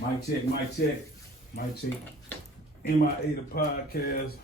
Mic check, MicCheckM.I.A the podcast.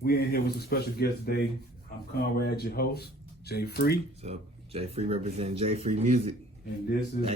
We in here with some special guests today. I'm Kunrad, your host, Jay Free. So Jay Free representing Jay Free Music. And this is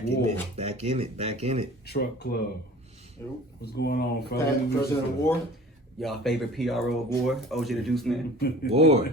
Back in it. Truck Club. What's going on, fellas? President of W.A.R. Y'all favorite PRO of W.A.R, OJ the Juice Man. W.A.R.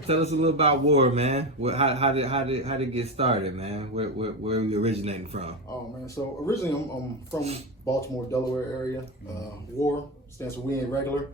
Tell us a little about W.A.R, man. How did it get started, man? Where are we originating from? Oh man, so originally I'm from Baltimore, Delaware area. W.A.R stands for We Ain't Regular.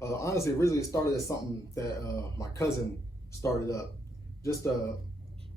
Honestly, originally it started as something that my cousin started up. Just like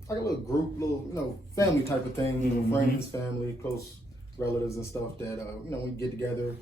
a little group, little family type of thing. Friends, family, close relatives and stuff that we get together.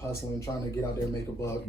Hustling, trying to get out there and make a buck.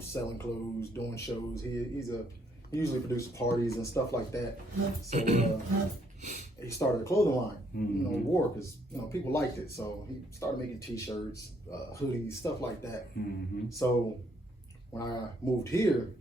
Selling clothes, doing shows. He usually produces parties and stuff like that. So he started a clothing line, W.A.R, because people liked it. So he started making T-shirts, hoodies, stuff like that. So when I moved here,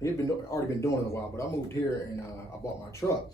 he had already been doing it a while, but I moved here and I bought my truck,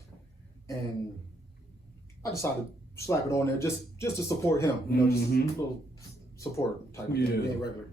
and I decided to slap it on there just to support him, just a little support type of thing, being regular.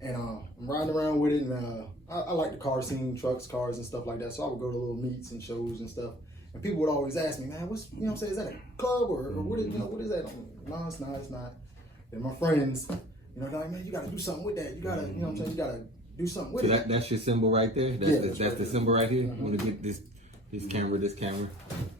And I'm riding around with it, and I like the car scene, trucks, cars, and stuff like that. So I would go to little meets and shows and stuff, and people would always ask me, man, what's is that a club or what is what is that? No, it's not. And my friends, they're like, man, you got to do something with that. You got to, you got to do something with it. That's your symbol right there. That's the symbol right here. I'm gonna get this camera.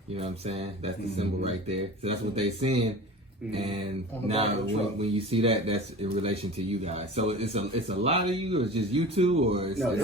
You know what I'm saying? That's the symbol right there. So that's what they seeing. And now when you see that, that's in relation to you guys. So it's a lot of you, or it's just you two, or it's a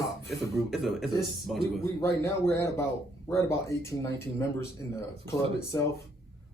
group. It's a bunch of us. We right now we're at about 18, 19 members in the club itself.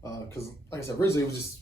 Because like I said, originally it was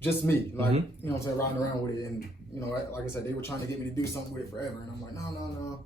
just me, like riding around with it, and like I said, they were trying to get me to do something with it forever, and I'm like, no.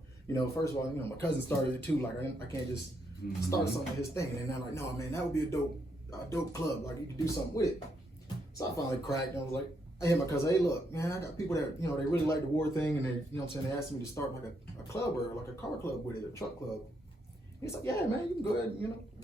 First of all, my cousin started it too. Like I can't just start something with his thing, and I'm like, no, man, that would be a dope club. Like you could do something with it. So I finally cracked, and I was like, I hit my cousin, hey, look, man, I got people that, they really like the W.A.R thing, and they, they asked me to start like a club or like a car club with it, a truck club. He's like, yeah, man, you can go ahead,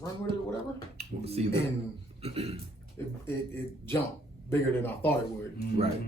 run with it or whatever. We'll see that. And it jumped bigger than I thought it would. Right.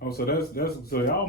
Oh, so that's so y'all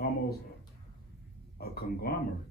almost a conglomerate.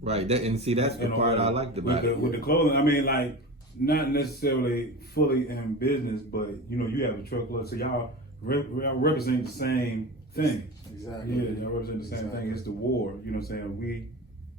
Right. That's the part I liked about it. With the clothing, I mean, like, not necessarily fully in business, but you have a truck club, so y'all represent the same thing. Exactly. Yeah, y'all represent the same thing. It's the W.A.R. You know what I'm saying? We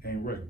ain't regular.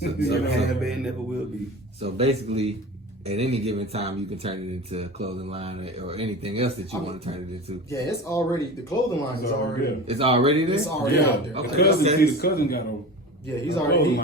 Never have been, never will be. So basically, at any given time, you can turn it into a clothing line or anything else that you want to turn it into. Yeah, it's already, the clothing line is already. It's already there? It's already out there. Okay. The cousin got a. Yeah, he's already.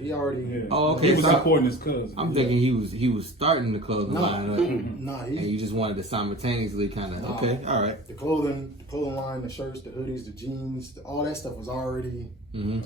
He already. Yeah. Oh, okay. He was supporting his cousin. I'm thinking he was starting the clothing line up, and you just wanted to simultaneously kind of okay, all right. The clothing line, the shirts, the hoodies, the jeans, all that stuff was already in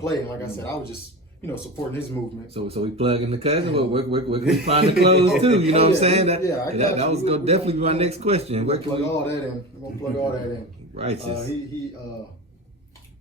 play. And like I said, I was just supporting his movement. So we plug in the cousin. Well, where can we find the clothes too? You know what I'm saying? That was gonna definitely be my next question. Where can plug all that in? We're gonna plug all that in. Righteous.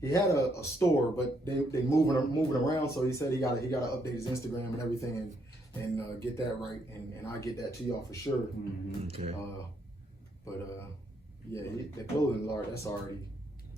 He had a store, but they moving around. So he said he got to update his Instagram and everything and get that right, and I'll get that to y'all for sure. Okay. The clothing art that's already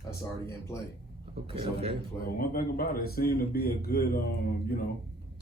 in play. Okay. Well, one thing about it seemed to be a good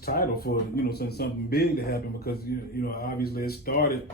title for something big to happen, because obviously it started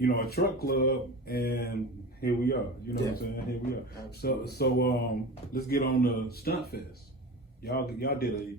a truck club, and here we are. You know what I'm saying? Here we are. Absolutely. So let's get on the Stunt Fest. Y'all did an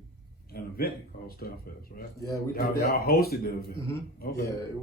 event called Stunt Fest, right? Yeah, we did. Y'all hosted the event. Okay. Yeah, it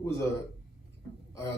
was a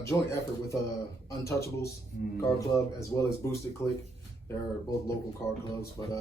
joint effort with Untouchables Car Club as well as Boosted Click. They're both local car clubs, but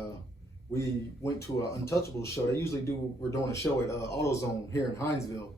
we went to an Untouchables show. We're doing a show at AutoZone here in Hinesville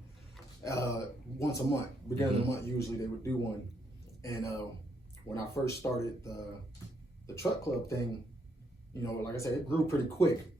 once a month. Beginning of the month, usually they would do one. And when I first started the truck club thing, like I said, it grew pretty quick.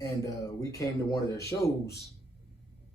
And we came to one of their shows,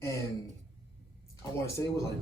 and I want to say it was like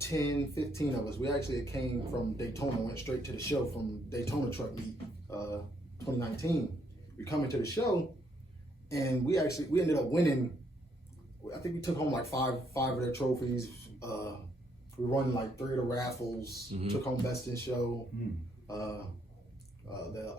10, 15 of us. We actually came from Daytona, went straight to the show from Daytona Truck Meet 2019. We come into the show, and we ended up winning. I think we took home like five of their trophies. we won like 3 of the raffles. Took home best in show. The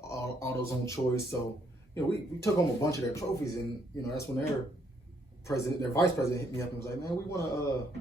AutoZone choice. So we took home a bunch of their trophies, and that's when their vice president hit me up and was like, man, we want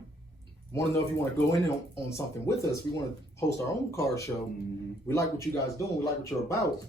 to know if you want to go in on something with us. We want to host our own car show. We like what you guys doing. We like what you're about.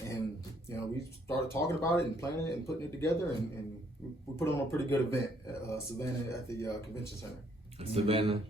And we started talking about it and planning it and putting it together, and we put on a pretty good event at Savannah at the convention center. Savannah.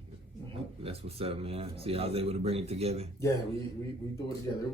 That's what's up, man. So y'all was able to bring it together. Yeah, we threw it together.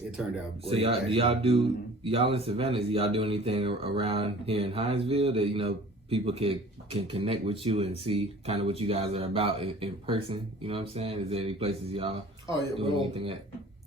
It turned out great. So y'all in Savannah? Do y'all do anything around here in Hinesville that people can connect with you and see kind of what you guys are about in person? You know what I'm saying? Is there any places y'all doing anything at?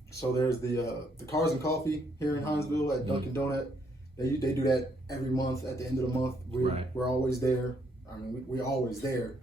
So there's the Cars and Coffee here in Hinesville at Dunkin' Donut. They do that every month at the end of the month. We're always there. I mean, we're always there.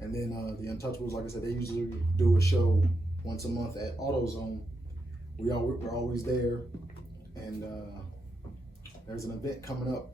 And then the Untouchables, like I said, they usually do a show once a month at AutoZone. We're always there. And there's an event coming up.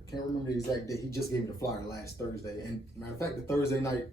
I can't remember the exact date. He just gave me the flyer last Thursday. And matter of fact, the Thursday night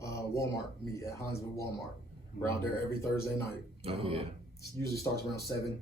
Walmart meet at Hinesville Walmart. We're out there every Thursday night. Oh yeah. It usually starts around 7.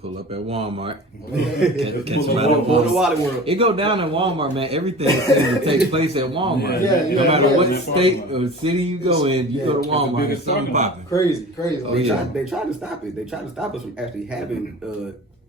Pull up at Walmart. Pull the Wally World. It go down at Walmart, man. Everything seems to take place at Walmart. No matter what state or city you go in, you go to Walmart. It's something popping. Crazy. They tried to stop it. They tried to stop us from actually having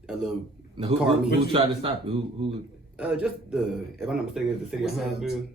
a little car meet. Who tried to stop it? Who? Just if I'm not mistaken, the city of Hinesville.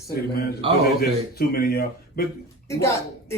City manager. Oh, okay. Just too many y'all. But it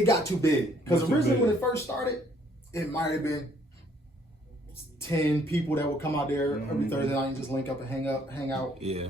got too big because originally when it first started, it might have been 10 people that would come out there every Thursday night and just link up and hang out. Yeah.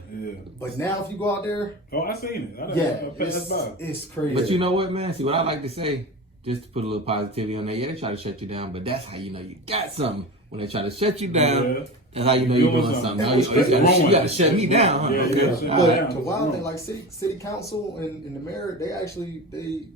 But now if you go out there, I seen it. It's crazy. But you know what, man? See, what I like to say, just to put a little positivity on there. Yeah, they try to shut you down, but that's how you know you got something. When they try to shut you down, that's how you know you're doing something. You got to shut me down, huh? But the wild thing, like city council and the mayor, they actually they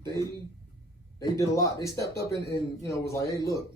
did a lot. They stepped up and was like, hey, look,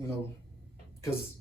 because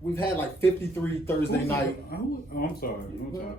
we've had like 53 Thursday night. I'm sorry,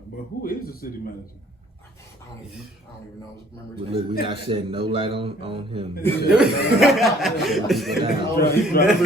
but who is the city manager? I don't even know. Remember his Look, name. we not shedding no light on him.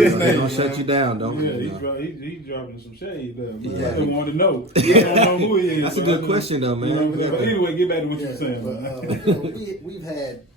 Don't shut you down, don't. He's dropping some shade there. I didn't want to know. I don't know who he is. That's a good question, though, man. But anyway, get back to what you were saying. We've had,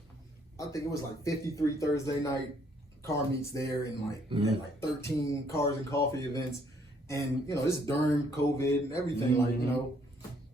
I think it was like 53 Thursday night car meets there, and we had like 13 cars and coffee events, and this is during COVID and everything,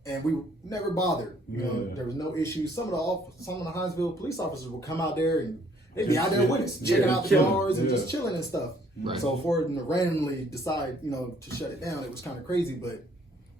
and we never bothered. There was no issues. Some of the Hinesville police officers would come out there and they'd be out there with us, checking out the cars and just chilling and stuff. Right. So for them to randomly decide, to shut it down, it was kind of crazy. But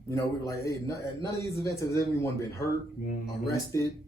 we were like, hey, none of these events has anyone been hurt, arrested.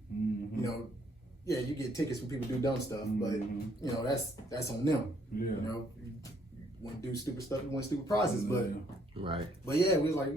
Yeah, you get tickets when people do dumb stuff, but that's on them. Want to do stupid stuff, you want stupid prizes, but yeah, we was like,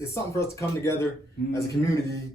it's something for us to come together as a community.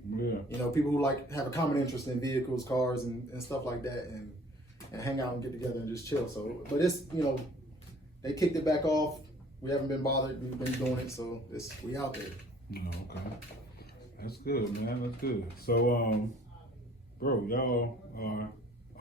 People who have a common interest in vehicles, cars, and stuff like that, and hang out and get together and just chill. So, but it's they kicked it back off. We haven't been bothered. We've been doing it, so we out there. Okay, that's good, man. That's good. So, bro, y'all are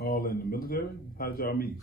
all in the military. How did y'all meet?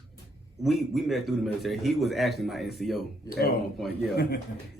We met through the military. He was actually my NCO at one point,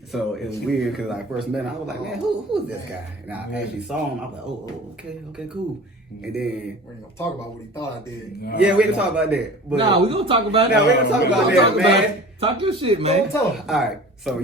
So it was weird because I first met him, I was like, man, who is this guy? And I actually saw him. I was like, okay, cool. And then we're gonna talk about what he thought I did. We ain't gonna talk about that. But we're gonna talk about it. We're gonna talk about that, man. Talk your shit, man. Tell him. All right. So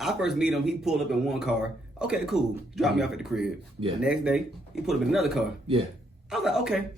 I first meet him. He pulled up in one car. Okay, cool. Dropped me off at the crib. Yeah. The next day, he pulled up in another car. Yeah. I was like, okay.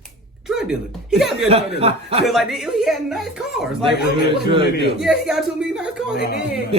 Drug dealer. He gotta be a drug dealer. Cause he had nice cars. He got too many nice cars. And then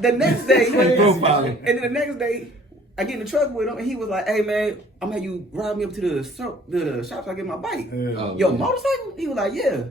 the next day, the next day, I get in the truck with him, and he was like, "Hey man, I'm gonna have you ride me up to the shop so I get my bike." Motorcycle? He was like, "Yeah."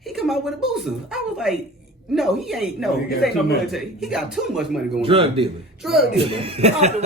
He come out with a booster. I was like, "No, he ain't. No, this ain't no military. He got too much money going on." Drug dealer. Off the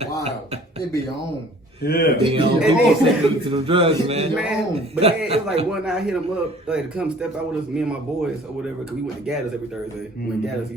real. Wow, it be on. Yeah. To the drugs, man. But then it was like one night I hit him up to come step out with us, me and my boys or whatever, because we went to Gaddis every Thursday. When Gaddis,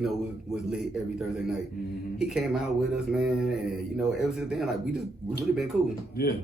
was lit every Thursday night. He came out with us, man, and ever since then, we've really been cool. Yeah.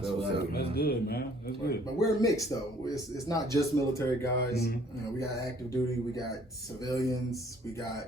So That's good, man. That's good. But we're mixed though. It's not just military guys. You know, we got active duty, we got civilians, we got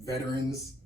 veterans,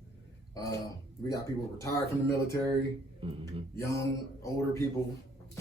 we got people retired from the military, young, older people.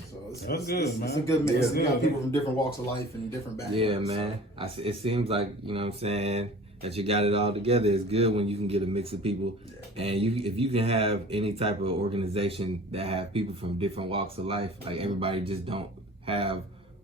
So it's good, man. It's a good mix. We got people from different walks of life and different backgrounds. Yeah, man. It seems like, you know what I'm saying, that you got it all together. It's good when you can get a mix of people. And if you can have any type of organization that have people from different walks of life, like everybody just don't have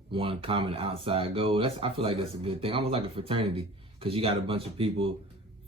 one common outside goal. I feel like that's a good thing. Almost like a fraternity, because you got a bunch of people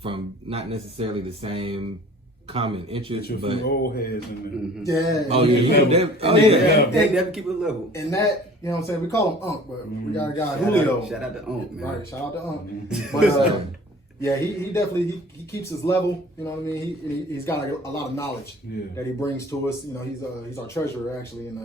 from not necessarily the same common interests, but old heads in there. Yeah. Oh yeah, they never keep it level. And that, you know what I'm saying, we call him Unk, but we got a guy Julio. Shout out to Unk, man. Right, shout out to Unk. But yeah, he definitely he keeps his level. You know what I mean? He's got a lot of knowledge that he brings to us. You know, he's our treasurer actually, and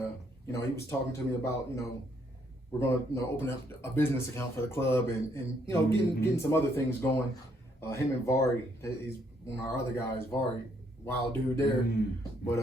you know, he was talking to me about, you know, we're gonna open up a business account for the club and you know getting some other things going. Him and Vari, he's one of our other guys. Vari, wild dude there, but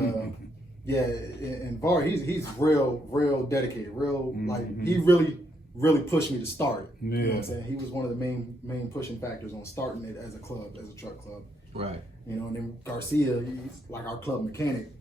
yeah, and Vari, he's real dedicated, like he really pushed me to start it. You know what I'm saying? He was one of the main pushing factors on starting it as a club, as a truck club. Right. You know, and then Garcia, he's like our club mechanic.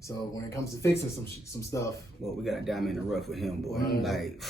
So when it comes to fixing some stuff, well, we got a diamond in the rough with him, boy. Like,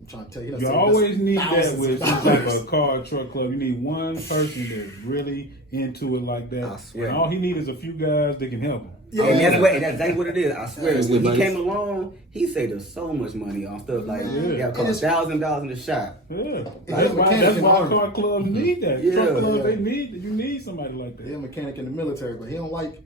I'm trying to tell you, you always need that with like a car truck club. You need one person that's really into it like that. I swear. And all he needs is a few guys that can help him. Yeah, and that's exactly what it is. I swear, when he came along, he saved us so much money on stuff like you got a couple $1,000 in the shop. Yeah, that's why car clubs need that. Yeah. Truck clubs, you need somebody like that. He's a mechanic in the military, but he don't like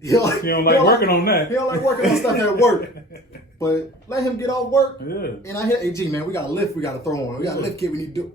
working on that. He don't like working on stuff at work. But let him get off work. Yeah. And I hear, hey G man, we got a lift we got to throw on. We got a lift kit we need to do.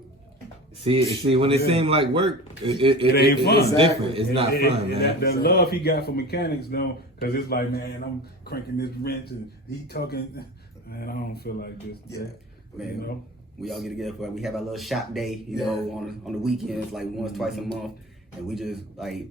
See, when it seems like work, it ain't fun. It's different. It's not fun, man. That love he got for mechanics, though, because it's like, man, I'm cranking this wrench and he talking, man, I don't feel like this. Yeah, man. You know? We all get together. We have our little shop day, you know, on the weekends, like once, twice a month, and we just like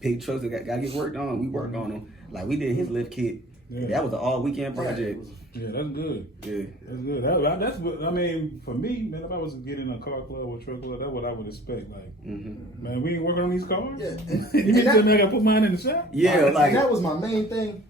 pick trucks that got to get worked on. We work on them. Like we did his lift kit. Yeah. That was an all weekend project. Yeah, that's good. Yeah, that's good. That's what I mean. For me, man, if I was getting a car club or truck club, that's what I would expect. Like, man, we ain't working on these cars. Yeah, you mean I gotta put mine in the shop? Yeah, like that was my main thing.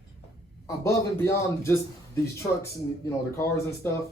Above and beyond just these trucks and you know the cars and stuff,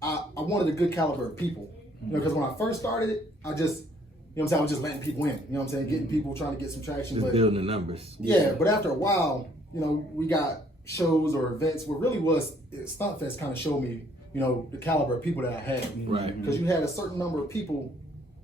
I wanted a good caliber of people. You know, because when I first started it, I just, you know what I'm saying, I was just letting people in. You know what I'm saying, getting people, trying to get some traction. Just building the numbers. Yeah, but after a while, you know, we got shows or events where really was Stunt Fest kind of showed me, you know, the caliber of people that I had. Right. Because you had a certain number of people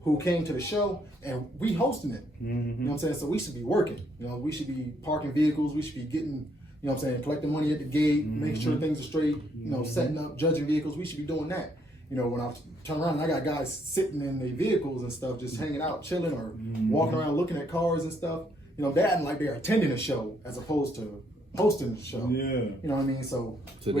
who came to the show and we hosting it. You know what I'm saying? So we should be working. You know, we should be parking vehicles. We should be getting, you know what I'm saying, collecting money at the gate, making sure things are straight, you know, setting up, judging vehicles. We should be doing that. You know, when I turn around and I got guys sitting in their vehicles and stuff, just hanging out, chilling or walking around looking at cars and stuff. You know, they acting like they're attending a show as opposed to hosting the show. Yeah. You know what I mean? So we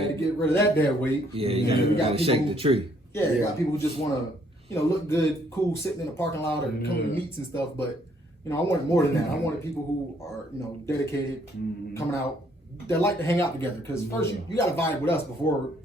had to get rid of that dead weight. Yeah, you gotta shake the tree. Yeah, you got people who just want to, you know, look good, cool, sitting in a parking lot or coming to meets and stuff. But, you know, I wanted more than that. I wanted people who are, you know, dedicated, coming out. They like to hang out together because first you got to vibe with us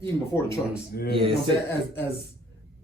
even before the trucks. You know what I'm saying?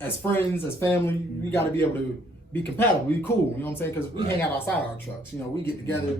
As friends, as family, we got to be able to be compatible, be cool. You know what I'm saying? Because we hang out outside our trucks. You know, we get together.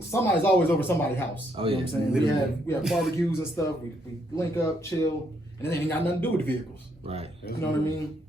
Somebody's always over somebody's house. You know what I'm saying? We have barbecues and stuff. We link up, chill, and it ain't got nothing to do with the vehicles. Right. You know what I mean?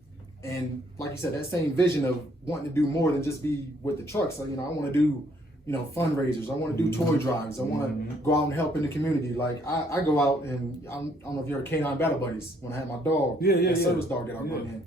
And like you said, that same vision of wanting to do more than just be with the trucks. So, you know, I want to do, you know, fundraisers. I want to do toy drives. I want to go out and help in the community. Like I go out and I don't know if you're a Canine Battle Buddies when I had my dog, service dog that I brought in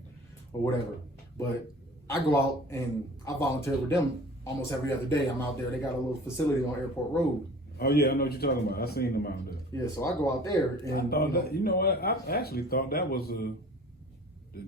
or whatever. But I go out and I volunteer with them almost every other day. I'm out there. They got a little facility on Airport Road. Oh yeah, I know what you're talking about. I seen them out there. Yeah, so I go out there and I thought that, you know what? I actually thought that was the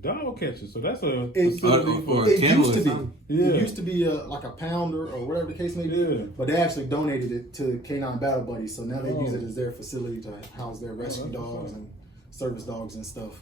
dog catcher. So that's a facility for it used to be. Yeah. It used to be like a pounder or whatever the case may be. Yeah. But they actually donated it to Canine Battle Buddies. So now they use it as their facility to house their rescue dogs and service dogs and stuff.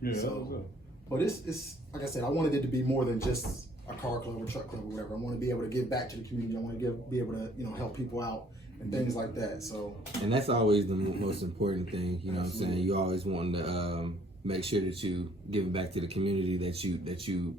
Yeah. So, but it's like I said, I wanted it to be more than just a car club or truck club or whatever. I want to be able to give back to the community. I want to be able to, you know, help people out and things like that. So, and that's always the most important thing. You know what I'm saying? You always want to make sure that you give back to the community that you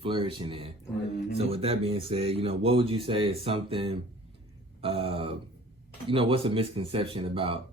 flourishing in. right. So with that being said, what would you say is something, what's a misconception about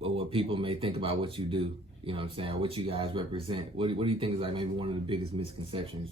or what people may think about what you do? You know what I'm saying? What you guys represent. What do you think is like maybe one of the biggest misconceptions?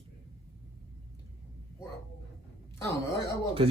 Well, I don't know. Because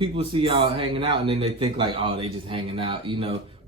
people see y'all hanging out and then they think like, oh, they just hanging out,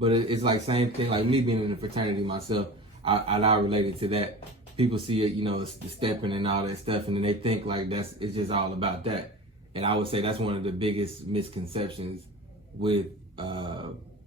But it's like same thing. Like me being in the fraternity myself, I related to that. People see it, the stepping and all that stuff, and then they think like it's just all about that. And I would say that's one of the biggest misconceptions with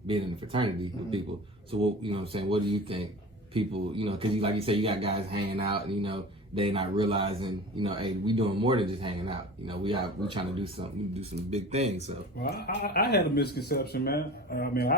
being in the fraternity with people. So what what I'm saying? What do you think? People, because like you say, you got guys hanging out, and they not realizing, hey, we doing more than just hanging out. We trying to do something, do some big things. So, well, I had a misconception, man. I mean,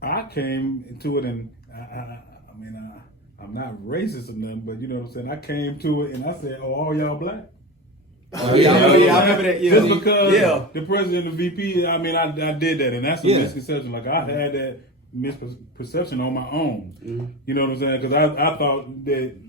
I came into it, and I'm not racist or nothing, but you know what I'm saying. I came to it, and I said, "Oh, all y'all black." Oh yeah, I remember that. Yeah, just because the president and the VP, I did that, and that's a misconception. Like I had that misperception on my own. Mm-hmm. You know what I'm saying? Because I thought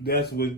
that's what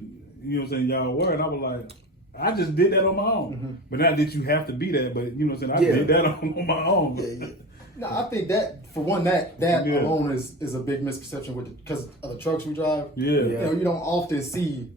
y'all were, and I was like, I just did that on my own. Mm-hmm. But not that you have to be that, but you know what I'm saying? I did that on my own. Yeah. No, I think that for one, that alone is a big misconception because of the trucks we drive. Yeah. You don't often see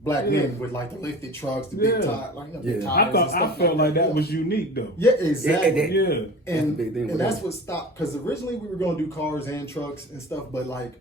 black men with like the lifted trucks, the big tires, big tires. I felt like that was unique though. Yeah, exactly. Yeah. And big thing. And that's what stopped, because originally we were going to do cars and trucks and stuff, but after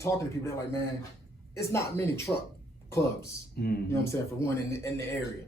talking to people, they're like, man, it's not many truck clubs. Mm-hmm. You know what I'm saying, for one, in the area.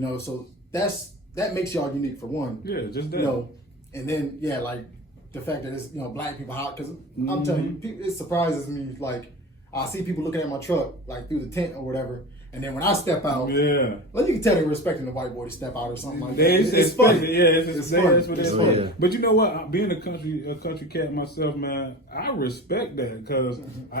So that makes y'all unique for one. Yeah, just that. And then like the fact that it's black people out, because I'm telling you, it surprises me. Like I see people looking at my truck like through the tent or whatever, and then when I step out, you can tell they're respecting the white boy to step out or something like that. It's funny. Yeah, it's funny. It's funny. But you know what? Being a country cat myself, man, I respect that because I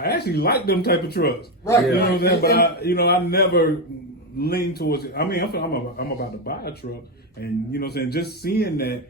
actually like them type of trucks. Right. You know what I'm saying? But I never lean towards it. I mean, I'm about to buy a truck, and you know what I'm saying? Just seeing that.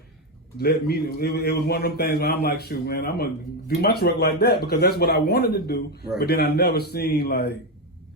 It was one of them things where I'm like, shoot, man, I'm gonna do my truck like that because that's what I wanted to do. Right. But then I never seen like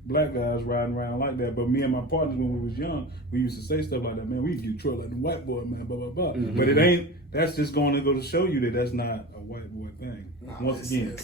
black guys riding around like that. But me and my partners, when we was young, we used to say stuff like that, man. We get a truck like the white boy, man, blah blah blah. Mm-hmm. But it ain't. That's just going to go to show you that that's not a white boy thing. Once again,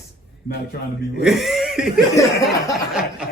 not trying to be racist.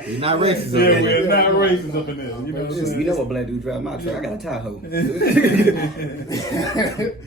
You're not racist. We're not racist up in there. You know what I'm saying? You know what black dude drive my truck? I got a Tahoe. And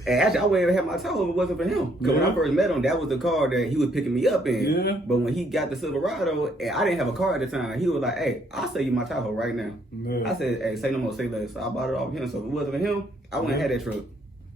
actually, I wouldn't even have my Tahoe if it wasn't for him. Because when I first met him, that was the car that he was picking me up in. Yeah. But when he got the Silverado, and I didn't have a car at the time, he was like, hey, I'll sell you my Tahoe right now. Yeah. I said, hey, say no more, say less. So I bought it off him. So if it wasn't for him, I wouldn't have had that truck.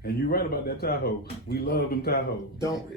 And you're right about that Tahoe. We love them Tahoes. And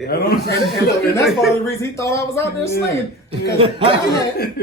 that's part of the reason he thought I was out there slinging. Because I had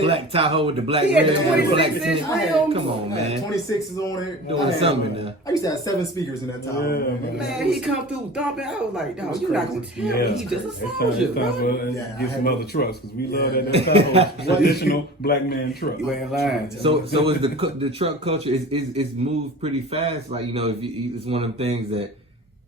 black Tahoe with the black had rim the and the black 26 tint. rims. Come on, man. 26s on it. Doing something now. I used to have 7 speakers in that Tahoe. Yeah, Man, he come through dumping. I was like, dog, you're not going to tell me. He's just a It's soldier. time for get some other trucks because we love that Tahoe. Traditional black man truck. You ain't lying. So is the truck culture is moved pretty fast? Like it's one of them things that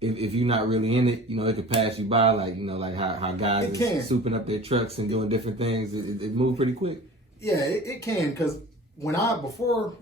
if you're not really in it, it could pass you by. Like like how guys are souping up their trucks and doing different things. It moved pretty quick. Yeah, it can, because before,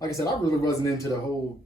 like I said, I really wasn't into the whole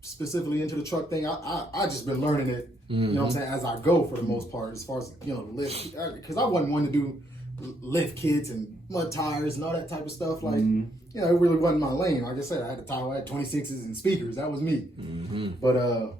specifically into the truck thing. I just been learning it. You know what I'm saying, as I go for the most part, as far as the lift, because I wasn't one to do lift kits and mud tires and all that type of stuff. Like it really wasn't my lane. Like I said, I had a Tahoe, I had 26s and speakers. That was me. But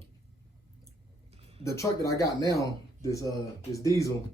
the truck that I got now, this diesel,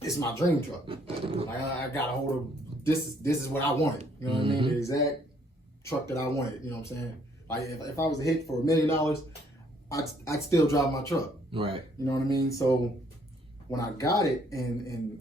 it's my dream truck. Like I got a hold of this is what I wanted. You know what I mean? The exact truck that I wanted. You know what I'm saying? Like if I was to hit for $1 million, I'd still drive my truck. Right. You know what I mean? So when I got it and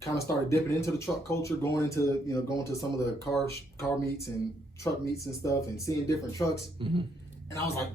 kind of started dipping into the truck culture, going to some of the car meets and truck meets and stuff, and seeing different trucks, and I was like,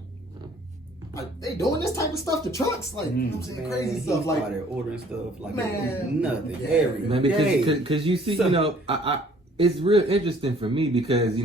they doing this type of stuff to trucks, like you know what I'm saying, crazy stuff, like ordering stuff like man, nothing. Man, because you see, I it's real interesting for me because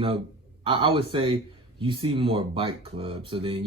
I would say you see more bike clubs. So then,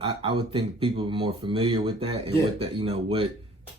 I would think people are more familiar with that and with that, what,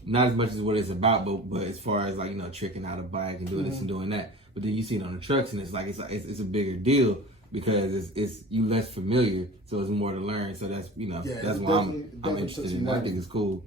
not as much as what it's about, but as far as like, tricking out a bike and doing this and doing that. But then you see it on the trucks and it's it's a bigger deal because it's you less familiar. So it's more to learn. So that's, that's why I'm interested in it. I think it's cool.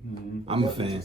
I'm a fan.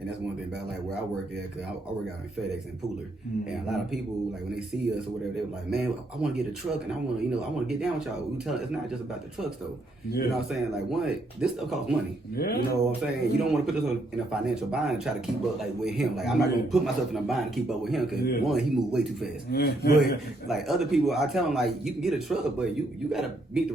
And that's one thing about like where I work at, because I work out in FedEx and Pooler, and a lot of people like when they see us or whatever, they were like, "Man, I want to get a truck and I want to, I want to get down with y'all." We tell it's not just about the trucks though. You know what I'm saying? Like this stuff costs money. You know what I'm saying? You don't want to put us in a financial bind and try to keep up like with him. Like I'm not gonna put myself in a bind to keep up with him because one, he moved way too fast. But like other people, I tell them like you can get a truck, but you gotta meet the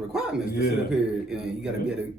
requirements to sit up here and you gotta be able to.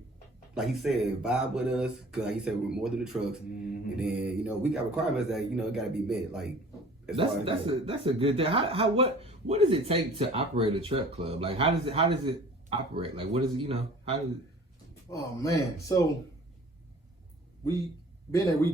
Like he said, vibe with us, because like he said, we're more than the trucks. And then, we got requirements that, it got to be met. Like, that's a good thing. What does it take to operate a truck club? Like, how does it operate? Like, what is it, how does it? Oh, man. So, we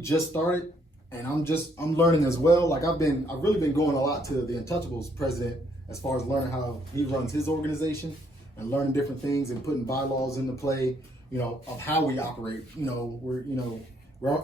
just started, and I'm learning as well. Like, I've really been going a lot to the Untouchables president as far as learning how he runs his organization and learning different things and putting bylaws into play. Of how we operate. We're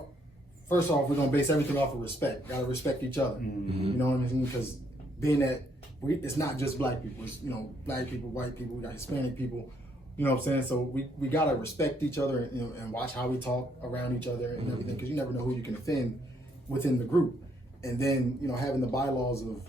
first off, we're gonna base everything off of respect. Gotta respect each other. You know what I mean? Because being that it's not just black people. It's black people, white people, we got Hispanic people. You know what I'm saying? So we gotta respect each other and watch how we talk around each other and everything. Because you never know who you can offend within the group. And then having the bylaws of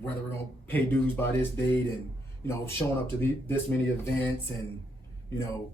whether we're gonna pay dues by this date and showing up to this many events and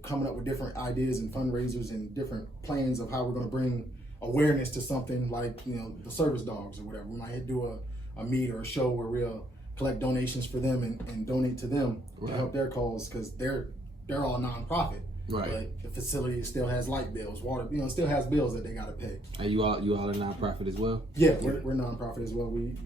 coming up with different ideas and fundraisers and different plans of how we're going to bring awareness to something like, the service dogs or whatever. We might do a meet or a show where we'll collect donations for them and donate to them to help their cause because they're all nonprofit. Right. But the facility still has light bills, water, still has bills that they got to pay. Are you all a nonprofit as well? Yeah, we're nonprofit as well. We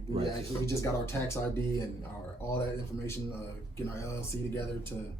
just got our tax ID and all that information, getting our LLC together to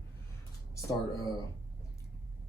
start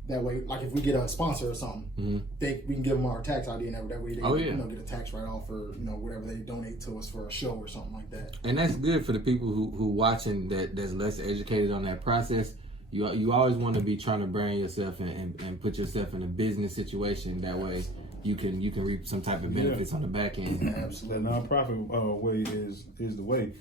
that way. Like if we get a sponsor or something, we can give them our tax ID and that way they get a tax write off for whatever they donate to us for a show or something like that. And that's good for the people who watching that's less educated on that process. You always want to be trying to brand yourself and put yourself in a business situation. That way you can reap some type of benefits on the back end. Absolutely. The nonprofit way is the way.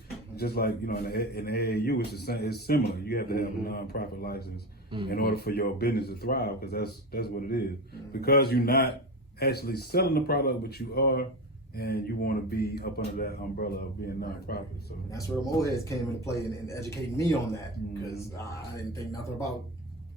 Just like in the AAU, it's similar. You have to have a nonprofit license in order for your business to thrive, because that's what it is. Because you're not actually selling the product, but you are, and you want to be up under that umbrella of being nonprofit. So that's where the old heads came into play and educating me on that, because I didn't think nothing about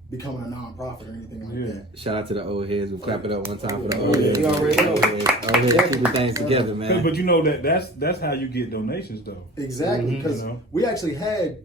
becoming a nonprofit or anything like that. Shout out to the old heads. We'll clap it up one time for the old heads. You already know. Old heads keeping things together, man. But that's how you get donations, though. Exactly, because we actually had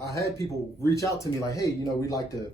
I had people reach out to me like, hey, we'd like to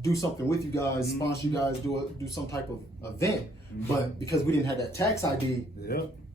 do something with you guys, sponsor you guys, do some type of event. But because we didn't have that tax ID,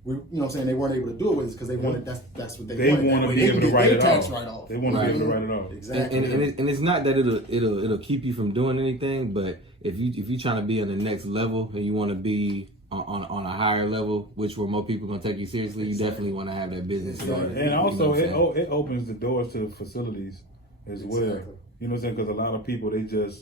we, they weren't able to do it with us because they wanted that's what they wanted. They want to be able to write it tax off. write-off. They want to be able to write it off. Exactly. And it's not that it'll keep you from doing anything, but if you trying to be on the next level and you want to be on a higher level, which where more people are gonna take you seriously, you definitely want to have that business started. And also it opens the doors to facilities as well. You know what I'm saying? Because a lot of people,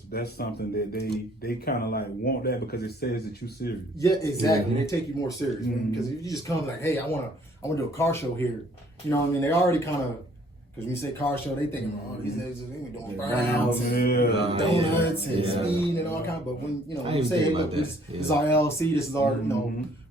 that's something that they kind of like want that because it says that you're serious. Yeah, exactly. They take you more serious, man. Because if you just come like, hey, I want to do a car show here. You know what I mean? They already kind of, because when you say car show, they think, these days we doing burnouts and donuts and speed and all kind of. But when when you say, hey, look, this is our LLC, this is our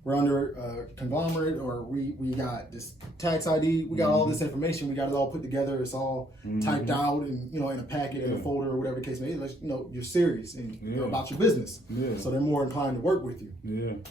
we're under a conglomerate, or we got this tax ID, we got all this information, we got it all put together, it's all typed out and in a packet, in a folder, or whatever the case may be. You're serious and you're about your business, so they're more inclined to work with you.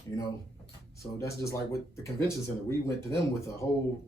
So that's just like with the convention center. We went to them with a whole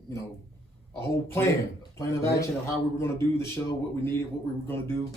plan of action of how we were going to do the show, what we needed, what we were going to do,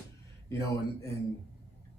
and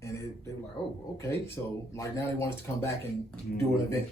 they were like, oh, okay. So like now they want us to come back and do an event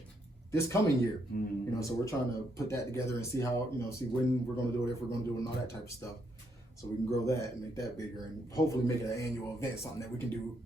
this coming year, so we're trying to put that together and see how, see when we're going to do it, if we're going to do it, and all that type of stuff, so we can grow that and make that bigger and hopefully make it an annual event, something that we can do,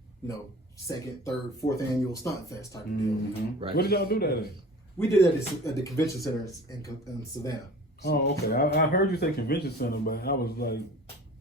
second, third, fourth annual stunt fest type of deal. Right. What did y'all do that at? We did that at the convention center in Savannah. Oh, okay. I heard you say convention center, but I was like,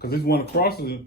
Because there's one across the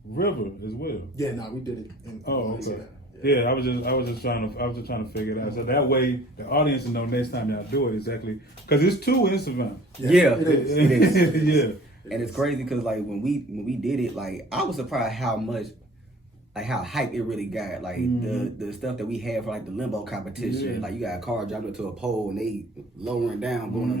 river as well. Yeah, no, we did it. Okay. Yeah, I was just trying to figure it out. So that way the audience will know next time y'all do it exactly. Because it's 2 in Savannah. Yeah, it is. Yeah. And it's crazy because like when we did it, like I was surprised how hype it really got. Like the stuff that we had for like the limbo competition. Like you got a car jumping into a pole and they lowering down going on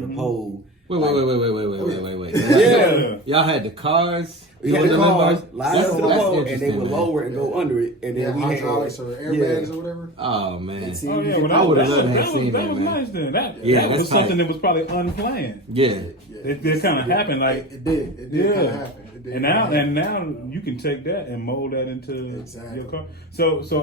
the pole. Wait. Yeah. Y'all had the cars. We had the cars lined up to the That's pole and they would interesting, lower and go under it. And then we had hydraulics or airbags or whatever. Oh man. Oh yeah, I would have loved to have seen that that, was man. nice then. That that's was something tight. that was probably unplanned. Yeah. It kind of happened like It did kind of happen. It did and now you can take that and mold that into your car. So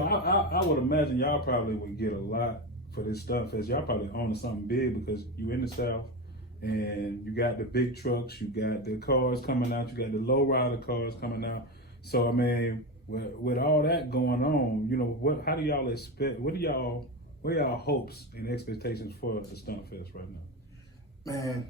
I would imagine y'all probably would get a lot for this stuff as y'all probably own something big because you in the South and you got the big trucks, you got the cars coming out, you got the low rider cars coming out. So I mean, with all that going on, you know, how do y'all expect? What are y'all hopes and expectations for the Stunt Fest right now? Man,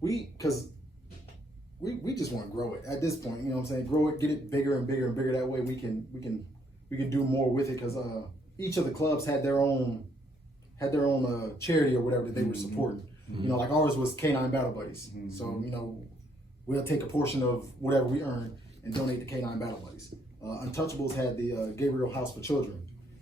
we just want to grow it at this point. You know what I'm saying? Grow it, get it bigger and bigger and bigger. That way we can do more with it because each of the clubs had their own charity or whatever that they were supporting. You know, like ours was Canine Battle Buddies. So you know, we'll take a portion of whatever we earn and donate to Canine Battle Buddies. Untouchables had the Gabriel House for Children.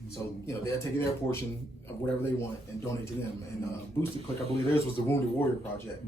So, you know, they'll take their portion of whatever they want and donate to them. And Boosted Click, I believe theirs was the Wounded Warrior Project.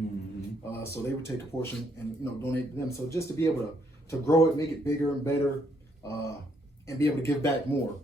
So they would take a portion and, you know, donate to them. So just to be able to grow it, make it bigger and better, and be able to give back more,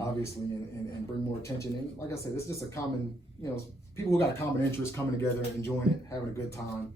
obviously, and bring more attention. And like I said, it's just a common, you know, people who got a common interest coming together, enjoying it, having a good time,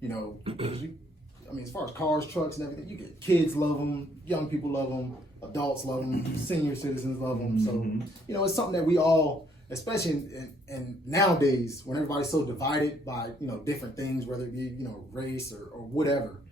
you know, I mean, as far as cars, trucks, and everything, you get kids love them, young people love them, adults love them, senior citizens love them. So, you know, it's something that we all, especially in nowadays, when everybody's so divided by, you know, different things, whether it be, you know, race or whatever,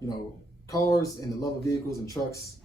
you know, cars and the love of vehicles and trucks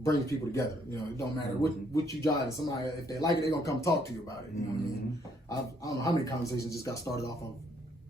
brings people together. You know, it don't matter what you drive. Somebody, if they like it, they're gonna come talk to you about it. You know what I mean? I don't know how many conversations just got started off of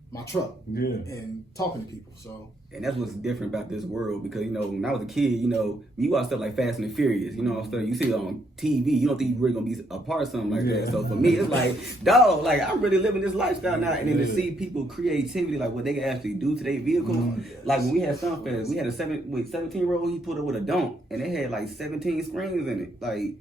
my truck and talking to people. So, and that's what's different about this world because, you know, when I was a kid, you know, you watch stuff like Fast and the Furious, you know, stuff you see it on TV, you don't think you're really gonna be a part of something like that. So for me, it's like, dog, like I'm really living this lifestyle now, and then to see people creativity, like what they can actually do to their vehicles. Like when we had Sunfest, we had a 17-year-old, he put up with a donk, and they had like 17 screens in it, like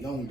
young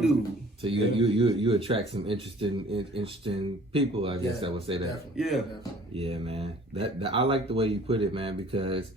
dude. So you attract some interesting people, I guess I would say that. Definitely. Yeah, man. That I like the way you put it, man, because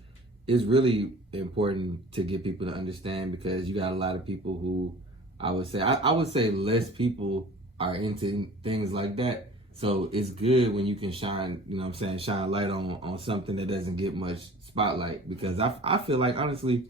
it's really important to get people to understand because you got a lot of people who I would say less people are into things like that. So it's good when you can shine, you know what I'm saying, shine a light on something that doesn't get much spotlight because I feel like honestly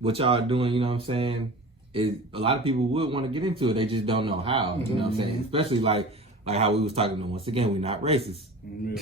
what y'all are doing, you know what I'm saying, is a lot of people would want to get into it. They just don't know how. You know what I'm saying? Especially like how we was talking to once again, we're not racist.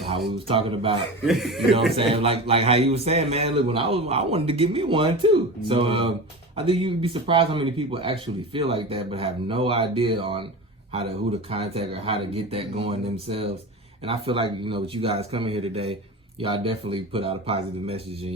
How we was talking about, you know what I'm saying? Like how you was saying, man, look, when I wanted to get me one too. So I think you'd be surprised how many people actually feel like that but have no idea on who to contact or how to get that going themselves. And I feel like, you know, with you guys coming here today, y'all definitely put out a positive message and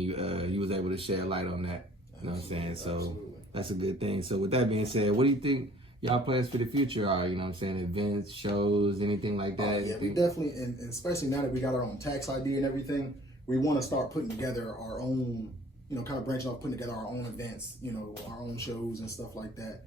you was able to shed light on that. You know what I'm saying? So that's a good thing. So with that being said, what do you think y'all plans for the future are? You know what I'm saying? Events, shows, anything like that? Yeah, we definitely, and especially now that we got our own tax ID and everything, we want to start putting together our own, you know, kind of branching off, putting together our own events, you know, our own shows and stuff like that.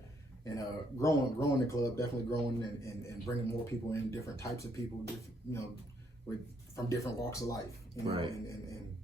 And growing the club, definitely growing and bringing more people in, different types of people, you know, from different walks of life, you know, and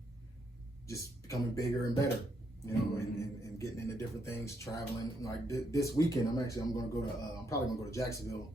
just becoming bigger and better. You know, and getting into different things, traveling. Like this weekend, I'm probably gonna go to Jacksonville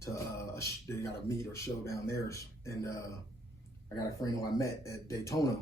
to they got a meet or show down there, and I got a friend who I met at Daytona,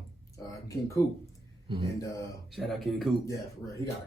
King Coop, and shout out King Coop. Yeah, for real,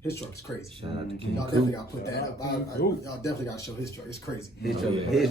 his truck is crazy. Shout out to King Y'all Coop. definitely gotta put that up. Y'all definitely gotta show his truck. It's crazy. His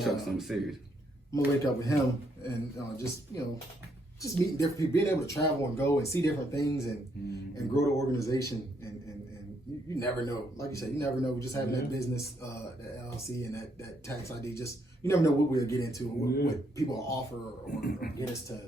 truck's something serious. I'm gonna link up with him and just meeting different people, being able to travel and go and see different things and grow the organization and you never know. Like you said, you never know. Just having that business, that LLC and that tax ID, just you never know what we'll get into, what people offer or get us to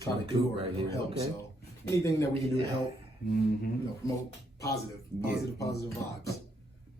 try to do or help. Okay. So anything that we can do to help, promote positive vibes.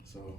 So.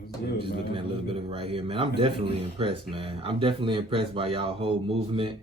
I'm just looking at a little bit of it right here, man. I'm definitely impressed, man. I'm definitely impressed by y'all whole movement.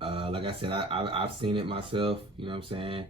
Like I said, I've seen it myself. You know what I'm saying?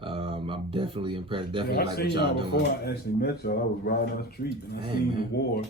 I'm definitely impressed. Definitely like what y'all doing. Before I actually met y'all, I was riding on the street and I seen the war,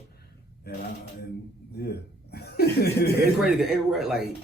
and it's crazy because everywhere, like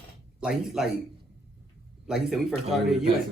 he said, when we first started, my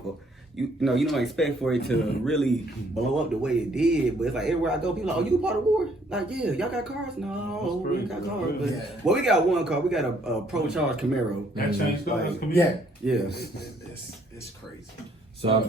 fault. You don't expect for it to really blow up the way it did, but it's like everywhere I go, people are like, oh, you a part of war? Like, yeah, y'all got cars? No, we ain't got cars. But, well, we got one car. We got a Pro Charge Camaro. That changed cars? Yeah. It's crazy. So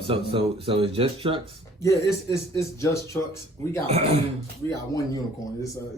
it's just trucks? Yeah, it's just trucks. We got one unicorn. It's a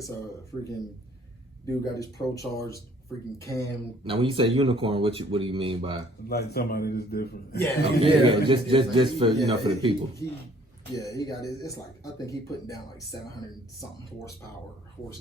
freaking dude got this Pro Charge freaking cam. Now, when you say unicorn, what do you mean by? Like somebody that's different. Yeah. Just for for the people. He got it. It's like I think he putting down like 700 something horses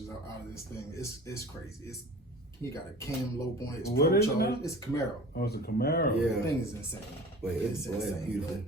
out of this thing. It's crazy. He got a cam lope on it. It's what is it? It's a Camaro. Oh, it's a Camaro. Yeah, the thing is insane. It's insane. Beautiful.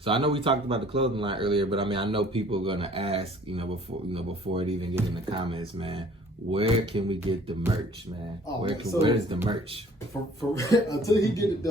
So I know we talked about the clothing line earlier, but I mean I know people are gonna ask, before it even get in the comments, man. Where can we get the merch, man? Where is the merch? For until he get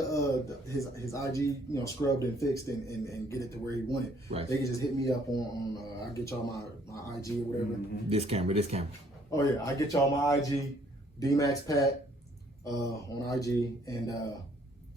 his IG, scrubbed and fixed and get it to where he want it. Right. They can just hit me up on I'll get y'all my IG or whatever. Mm-hmm. This camera. Oh yeah, I get y'all my IG, DMax Pat on IG, and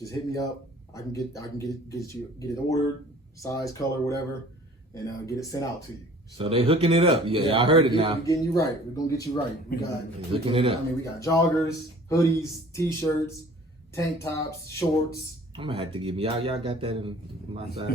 just hit me up. I can get it ordered, size, color, whatever, and get it sent out to you. So they hooking it up. Yeah, I heard it now. We're getting you right. We're gonna get you right. We got hooking it up. I mean, we got joggers, hoodies, t-shirts, tank tops, shorts. I'm gonna have to give me y'all got that in my side. I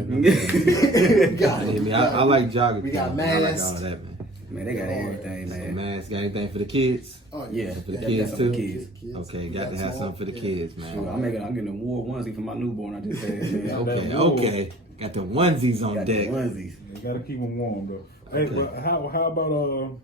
like joggers. We got masks. I like all that, man. Man, they got everything, man. So masks, got anything for the kids? Oh yeah, for the kids too. Kids. Okay, got to have something for the kids, man. Sure, I'm getting a war onesie for my newborn. I just said, okay. Got the onesies on deck. You gotta keep them warm though. Hey, Okay. but how about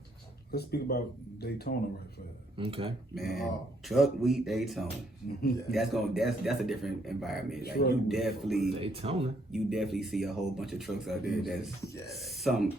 let's speak about Daytona right fast. Okay. Man, truck week Daytona. That's a different environment. Like you definitely see a whole bunch of trucks out there. That's some.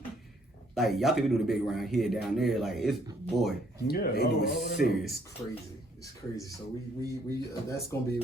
Like y'all think we do the big round here, down there. Like they do it serious. It's crazy. So we that's gonna be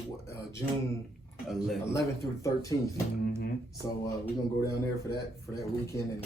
June 11th through the 13th. Mm-hmm. So we're gonna go down there for that weekend and.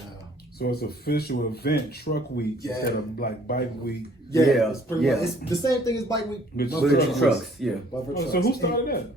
So it's official event truck week instead of like bike week. Yeah. It's pretty much, it's the same thing as bike week. With trucks. Yeah. So who started that?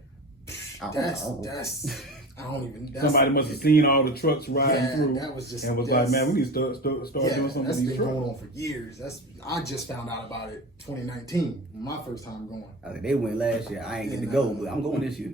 That's. I don't even. Somebody must have seen all the trucks riding through. That was just and was like, man, we need to start doing something. That's with these been trucks. going on for years. I just found out about it 2019, my first time going. I think they went last year. I ain't get to go, but I'm going this year.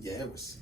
Yeah, it was.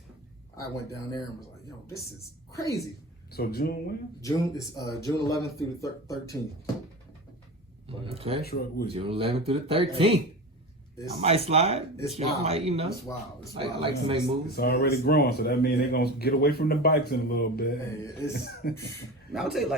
I went down there and was like, yo, this is crazy. So June when? June 11th through the 13th. Okay. Truck week. June 11th through the 13th. I might slide. It's wild. I might, It's wild. I like to make moves. It's already growing, so that means they're gonna get away from the bikes in a little bit. Hey, I'll tell you,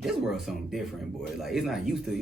this world's something different, boy. Like it's not used to,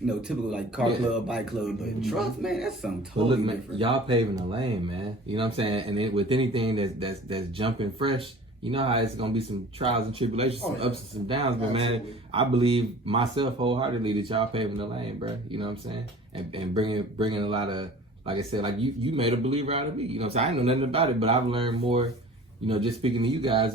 typical like car club, bike club, but trucks, man, that's something totally different. Y'all paving the lane, man. You know what I'm saying? And with anything that's jumping fresh, you know how it's gonna be some trials and tribulations, some ups and some downs. But man, I believe myself wholeheartedly that y'all paving the lane, bro. You know what I'm saying? And bringing a lot of, like I said, like you made a believer out of me. You know what I'm saying? I know nothing about it, but I've learned more. Just speaking to you guys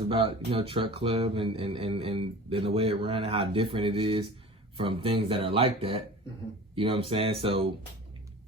about truck club and the way it runs and how different it is from things that are like that. Mm-hmm. You know what I'm saying? So.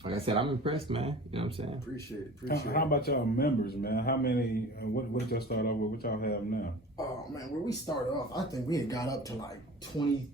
Like I said, I'm impressed, man. You know what I'm saying? Appreciate it. How about y'all members, man? How many, what did y'all start off with? What y'all have now? Oh, man, where we started off, I think we had got up to like 20,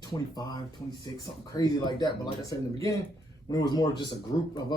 25, 26, something crazy like that. But like I said in the beginning, when it was more just a group of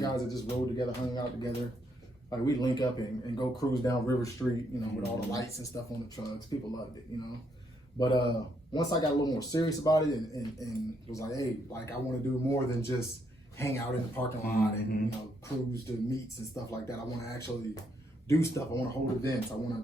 guys that just rode together, hung out together, like we'd link up and go cruise down River Street, with all the lights and stuff on the trucks. People loved it, But once I got a little more serious about it and was like, hey, like I want to do more than just hang out in the parking lot and cruise to meets and stuff like that. I want to actually do stuff. I want to hold events. I want to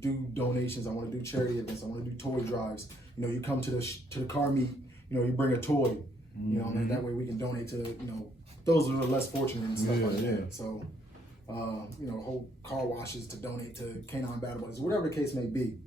do donations. I want to do charity events. I want to do toy drives. You come to the car meet. You bring a toy. And that way we can donate to those who are less fortunate and stuff like that. So whole car washes to donate to canine battle buddies, whatever the case may be.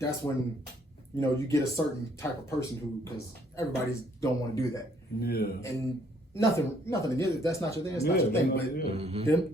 That's when you get a certain type of person who, because everybody's don't want to do that. Yeah. And nothing against it. That's not your thing. It's not your thing. But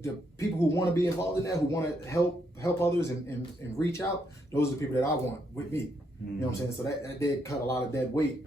the people who want to be involved in that, who want to help others and reach out, those are the people that I want with me. You know what I'm saying? So that did cut a lot of dead weight.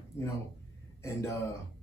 And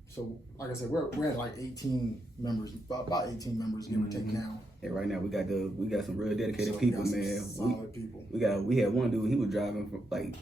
so like I said, we're at like 18 members, about 18 members, give or take now. And right now we got some real dedicated people, man. Solid people. We had one dude. He was driving from like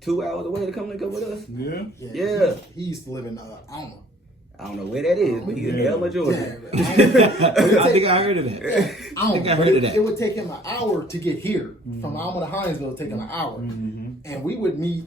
2 hours away to come link up with us. Yeah. He used to live in Alma. I don't know where that is, but he's in Elma, Georgia. I think I heard of that. I think I heard of that. It would take him an hour to get here. From Alma to Hinesville, it would take him an hour. And we would meet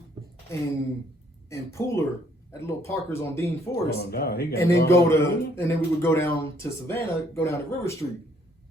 in Pooler at little Parkers on Dean Forest. And then we would go down to Savannah, go down to River Street,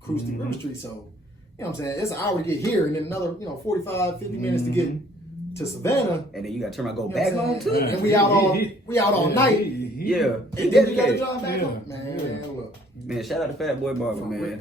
cruise through River Street. So, you know what I'm saying? It's an hour to get here and then another, 45, 50 minutes to get to Savannah. And then you got to turn around, go back home too. And we out all night. Yeah. And then you got to drive back home. Man, look. Man, shout out to Fat Boy Barber, man.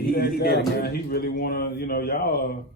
He dedicated. dedicated. He really wanna, y'all,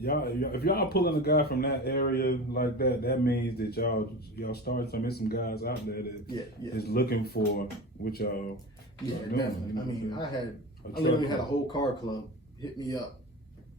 if y'all pulling a guy from that area like that, that means that y'all started some. There's some guys out there that is looking for what y'all. Yeah, definitely. I mean, I literally had a whole car club hit me up.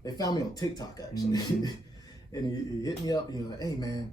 They found me on TikTok actually, and he hit me up and he was like, "Hey man,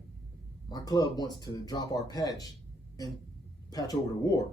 my club wants to drop our patch and patch over to WAR."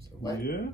So, what? Yeah.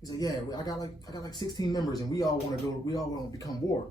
He said, "Yeah, I got like 16 members and we all want to go. We all want to become WAR."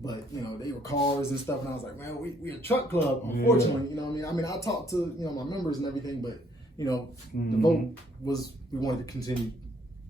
But they were cars and stuff, and I was like, "Man, we a truck club, unfortunately." You know what I mean? I mean, I talked to my members and everything, but the vote was we wanted to continue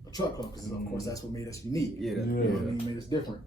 a truck club because of course that's what made us unique. Yeah, you know what I mean? Made us different.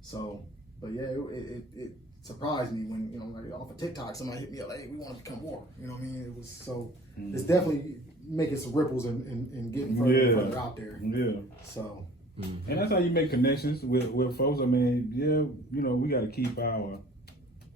So, but yeah, it surprised me when like off of TikTok somebody hit me up like, "Hey, we want to become WAR." You know what I mean? It was so it's definitely making some ripples and getting further out there. Yeah. So. And that's how you make connections with folks. I mean, we got to keep our,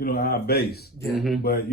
our base. Yeah. But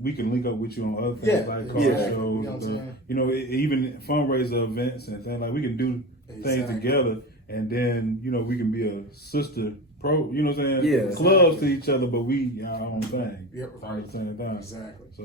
we can link up with you on other things like car shows. Even fundraiser events and things like we can do things together, and then we can be a sister pro. You know what I'm saying? Yeah. Clubs to each other, but we our own thing. Yep. At the same time. Exactly. So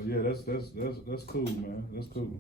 that's cool, man. That's cool.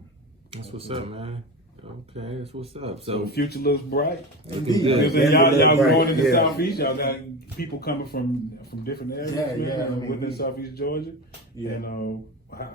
That's what's up, man. Okay, that's what's up. So the future looks bright. Indeed. Y'all going into Southeast. Y'all got people coming from different areas within Southeast Georgia. Yeah.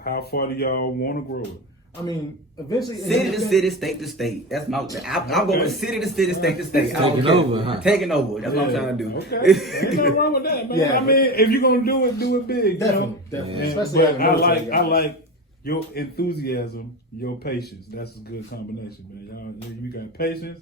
How far do y'all want to grow it? I mean, eventually city to city, state to state. That's my. I'm going city to city, state to state. Taking over, huh? Taking over. That's what I'm trying to do. Okay, ain't nothing wrong with that, man. I mean, if you're gonna do it big. Definitely. Especially I like your enthusiasm, your patience. That's a good combination, man. You got patience.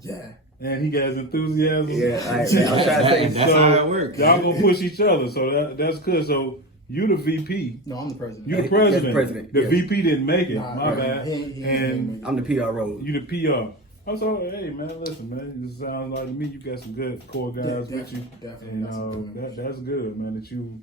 Yeah. And he got enthusiasm. Yeah, I'm trying to say that's how it works. Y'all gonna push each other, so that's good. So you the VP. No, I'm the president. You the president. Yes, president. The VP didn't make it. My bad. And I'm the PRO. You the PR. I was like, hey man, listen man, it sounds like to me you got some good core guys with you. Definitely. And that's good, man, that you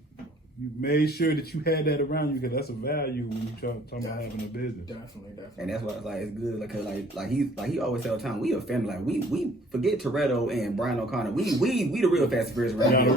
made sure that you had that around you because that's a value when you talk about having a business. Definitely. And that's why it's good. Like he always tell time we a family. Like we forget Toretto and Brian O'Connor. We the real Fast and Furious around here.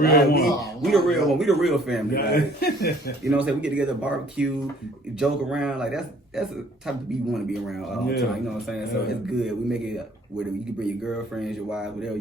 We the real one. We the real family. Like, you know what I'm saying? We get together, barbecue, joke around. Like that's the type of people you want to be around all the time. You know what I'm saying? So it's good. We make it where you can bring your girlfriends, your wives, whatever.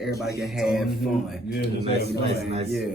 Everybody can have fun. Yeah, nice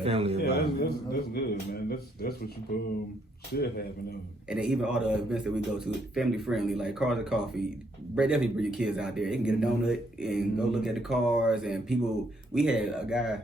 family environment. That's good, man. That's what you should have. And then even all the events that we go to, family friendly, like Cars and Coffee. Definitely bring your kids out there. They can get a donut and go look at the cars. And people, we had a guy.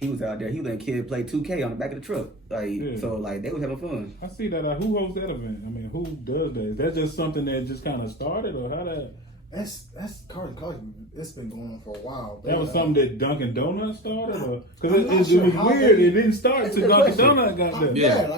He was out there. He letting kids play 2K on the back of the truck. So they was having fun. I see that. Who hosts that event? I mean, who does that? Is that just something that just kind of started, or how that? That's Cars and Coffee. It's been going on for a while. That was something that Dunkin' Donuts started, because it was weird. It didn't start until Dunkin' Donuts got there. Yeah,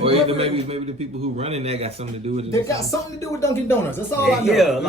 or either maybe the people who running that got something to do with it. They got something to do with Dunkin' Donuts. That's all I know.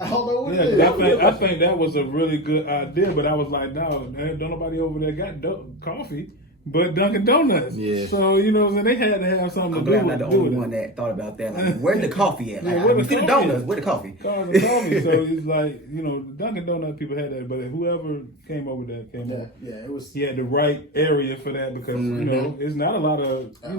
I don't know what it is. I think that was a really good idea, but I was like, no, don't nobody over there got coffee. but Dunkin' Donuts. Yeah. So, you know, they had to have something I'm to glad do I'm not the do only with one it. that thought about that. Like, where's the coffee at? Like, Yeah, where we the see the coffee donuts. at? Where the coffee? Cars and coffee. So it's like, you know, the Dunkin' Donut people had that, but whoever came up with that came up. Yeah, it was. He had the right area for that because, you know, it's not a lot of, you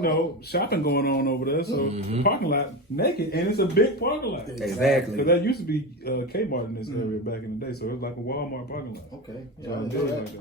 know, shopping going on over there. So the parking lot naked, and it's a big parking lot. Exactly. Because that used to be Kmart in this area back in the day, so it was like a Walmart parking lot. Okay. So Yeah, I it know was that. like that.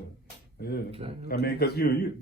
Yeah. I mean, because you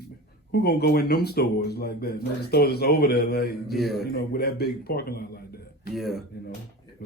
who gonna go in them stores like that? The stores that's over there, like, you know, with that big parking lot like that. Yeah. You know,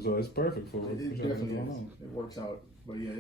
so it's perfect for It definitely is. It works out. But yeah,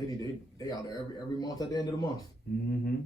they out there every month at the end of the month. Mm-hmm.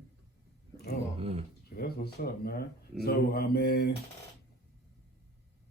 Oh, so that's what's up, man. So I mean,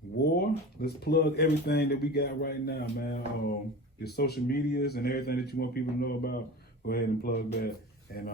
WAR. Let's plug everything that we got right now, man. Your social medias and everything that you want people to know about. Go ahead and plug that. And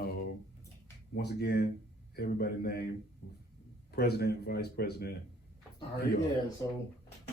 once again, everybody name president, vice president. All right, yeah. So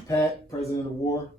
Pat, president of WAR.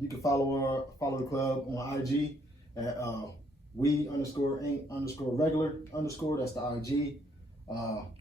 You can follow the club on IG at we_Aint_regular_. That's the IG. Well,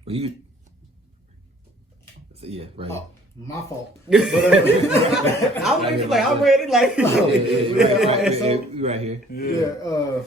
yeah, right. Oh, my fault. I'm ready. Like, I'm ready. Like, Right here. Yeah.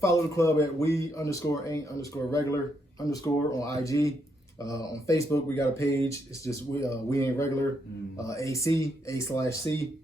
Follow the club at we_Aint_regular_ on IG. On Facebook, we got a page. It's just we ain't regular. AC A/C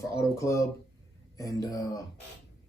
for Auto Club, and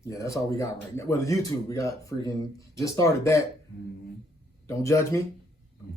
yeah, that's all we got right now. Well, the YouTube, we got freaking just started that. Don't judge me.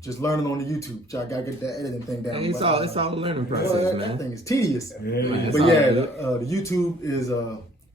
Just learning on the YouTube. I gotta get that editing thing down. Hey, it's all a learning process, that man. thing is tedious. Yeah. But yeah, the YouTube is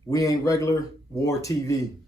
We Ain't Regular WAR TV.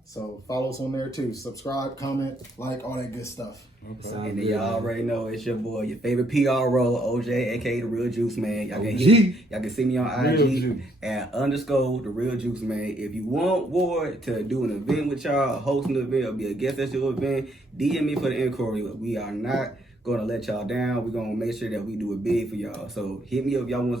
So follow us on there too. Subscribe, comment, like, all that good stuff. Okay. and then y'all already know it's your boy, your favorite PRO, OJ, aka the Real Juice Man. Y'all can y'all can see me on IG at _ the Real Juice Man. If you want WAR to do an event with y'all, host an event, or be a guest at your event, DM me for the inquiry. We are not gonna let y'all down. We're gonna make sure that we do it big for y'all. So hit me up if y'all want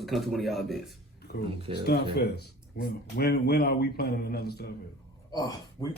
to come to one of y'all events. Cool. Okay, Stunt Fest. When are we planning another Stunt Fest? Oh, we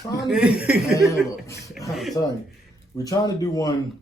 trying to do, man, look, I'm telling you, we're trying to do one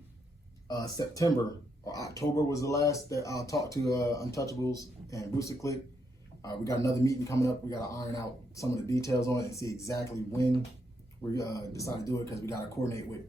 September or October was the last that I talked to Untouchables and Booster Click. We got another meeting coming up. We got to iron out some of the details on it and see exactly when we decide to do it, because we got to coordinate with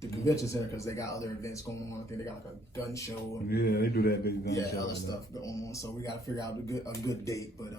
the convention center because they got other events going on. I think they got like a gun show and Yeah, they do that big gun show. other stuff going on. So we got to figure out a good date. But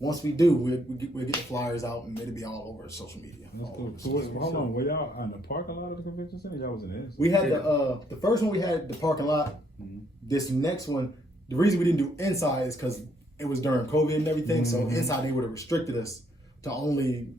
once we do, we'll get the flyers out and it'll be all over social media. That's cool. So wait, hold on, were y'all on the parking lot of the convention center? Y'all was in this? We had the first one we had the parking lot. This next one, the reason we didn't do inside is because it was during COVID and everything. So inside they would have restricted us to only,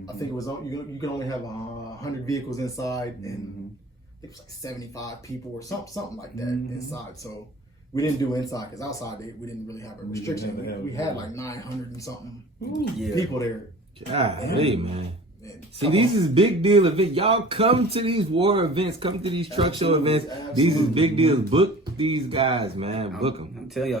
I think it was you can only have 100 vehicles inside, and I think it was like 75 people or something like that inside. So we didn't do inside because outside we didn't really have a restriction. We had like 900 and something people there. Golly, man. And See, these is big deal events. Y'all come to these WAR events, come to these truck show events. These is big deals. Book these guys, man. Book them. I'm telling y'all,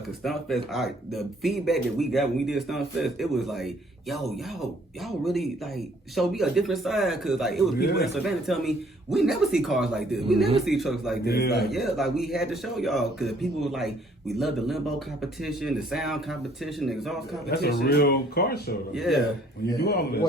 because Stunt Fest, the feedback that we got when we did Stunt Fest, it was like, y'all really like show me a different side, because like it was people in Savannah telling me we never see cars like this, we never see trucks like this. Like we had to show y'all, because people were like, we love the limbo competition, the sound competition, the exhaust competition. That's a real car show. Right? When you do all of that, you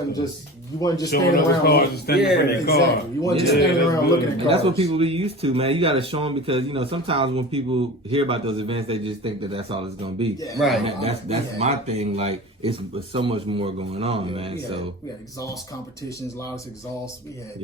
wasn't just showing standing other around. cars and standing in their car. Exactly. You wasn't just standing around looking at cars. And that's what people be used to, man. You got to show them, because you know sometimes when people hear about those events, they just think that that's all it's gonna be. Right. And that's my thing. Like it's so much more going on, man. We had exhaust competitions, loudest exhaust. We had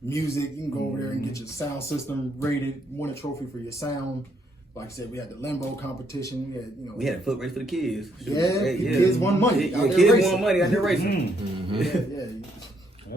music. You can go over there and get your sound system rated, win a trophy for your sound. Like I said, we had the limbo competition. We had a foot race for the kids. Kids won money. Kids won money out there racing.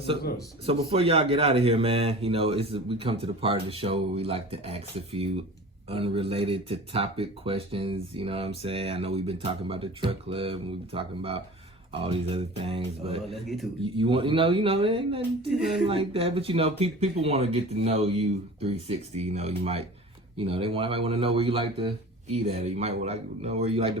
So before y'all get out of here, man, you know, we come to the part of the show where we like to ask a few unrelated to topic questions. You know what I'm saying? I know we've been talking about the truck club and we've been talking about all these other things, but let's get to it. You want, there ain't nothing like that. But you know, people want to get to know you 360. You know, you might, they might want to know where you like to eat at, or you might want to know where you like to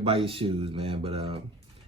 buy your shoes, man. But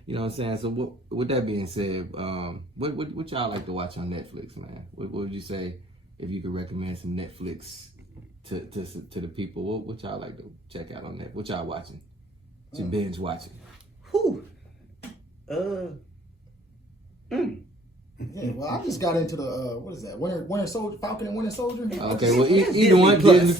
you know what I'm saying? So with that being said, what y'all like to watch on Netflix, man? What would you say if you could recommend some Netflix to the people? What y'all like to check out on that? What y'all watching? What you binge watching? Whew. Yeah, well, I just got into the what is that? Winter Soldier, Falcon and Winter Soldier. Okay, well, either one, either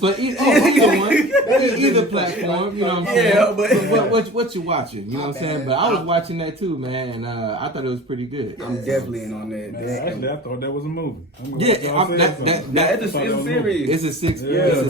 platform. You know what I'm saying? Yeah, but what you watching? You know what I'm saying? But I was watching that too, man, and I thought it was pretty good. I'm definitely in on that. Actually, I thought that was a movie. It's a series. It's a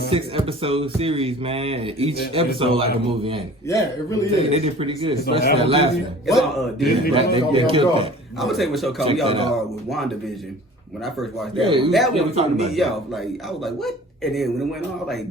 six episode series, man. Each episode like a movie, ain't it? Yeah, it really is. They did pretty good, especially that last one. It's on Disney. They killed that. I'm gonna tell you what show caught me off guard with WandaVision. When I first watched that, that one threw me off. Like I was like, "What?" And then when it went on, I was like,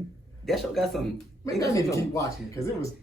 "That show got some." Maybe I need to keep watching because it was.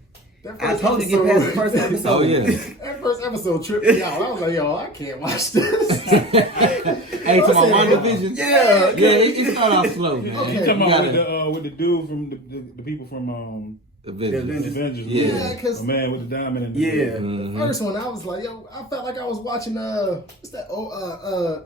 I told you to get past the first episode. Oh yeah, that first episode tripped me out. I was like, "Yo, I can't watch this." Hey, to my WandaVision. Yeah, it started off slow, man. Okay. You talking about with the dude from the people from Avengers? Yeah, because man with the diamond in the first one, I was like, "Yo," I felt like I was watching what's that?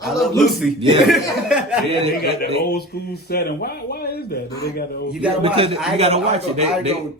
I Love Lucy. Yeah, they got the old school setting. Why is that? They got the old you gotta watch it.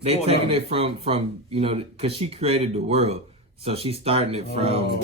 They taking it from because she created the world. So she's starting it from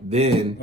then.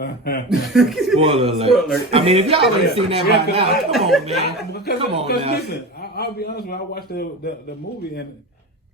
Spoiler alert. I mean, if y'all already seen that by now, come on, man. Come on, now. Listen, I'll be honest. When I watched the movie, and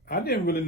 I didn't really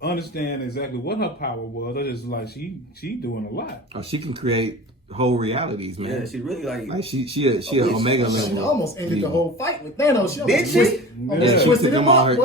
understand exactly what her power was. I just like she doing a lot. Oh, she can create whole realities, man. Yeah, she's really like she an omega level. She almost ended the whole fight with Thanos. Did she? Almost twisted him up.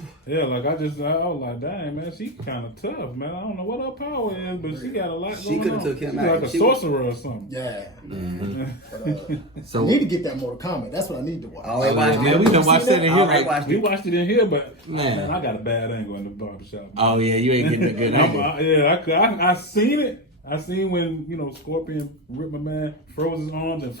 Yeah, like I was like, dang, man, she kind of tough, man. I don't know what her power is, but she got a lot going on. She could have took him She's out. like a sorcerer or something. Yeah. Mm-hmm. So I need to get that Mortal Kombat. That's what I need to watch. Oh, man, we done watched that in here. We watched it in here, but man, I got a bad angle in the barbershop. Man. Oh yeah, you ain't getting a good angle. I seen it. I seen when Scorpion ripped my man, froze his arms, and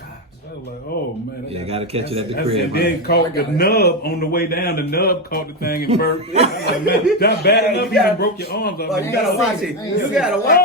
I was like, oh man. Yeah, gotta catch it at the crib. And then caught the nub on the way down. The nub caught the thing and burnt. I was like, man, that bad enough. You broke your arms off. Oh, you gotta watch it. You gotta watch it.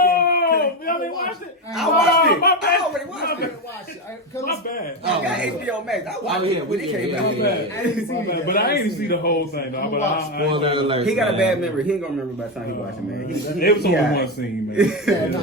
Oh, y'all ain't watched it? I watched it. My bad. I already watched it. My bad. I got HBO Max. I watched it when it came out. My bad. But I ain't see the whole thing though. Spoiler alert. He got a bad memory. He ain't gonna remember by the time he watch it, man. It was only one scene, man.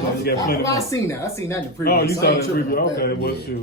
I seen that. I seen that in the preview. Oh, you saw the preview? Okay, well, shoot.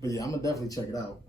But yeah, I'm gonna definitely check it out.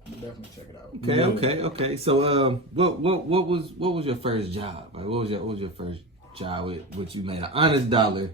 Okay. So, what was your first job? Like, what was your first job with which you made an honest dollar?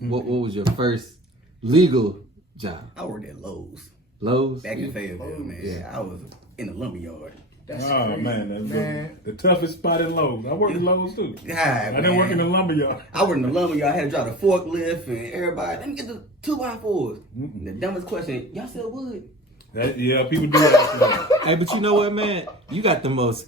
What was your first legal job? I worked at Lowe's. Lowe's? Back in Fayetteville, man. Yeah. I was in the lumber yard. That's crazy, man. The toughest spot in Lowe's. I worked in Lowe's too. God, I didn't work in the lumber yard. I worked in the lumber yard. I had to drive the forklift and everybody. Let me get the 2x4s. The dumbest question: y'all sell wood? Yeah, people do that. Hey, but you know what, man? You got the most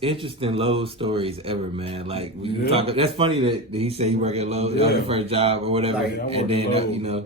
interesting Lowe's stories ever, man. Like we talk. That's funny that he said he worked at Lowe's, your first job or whatever, like, and then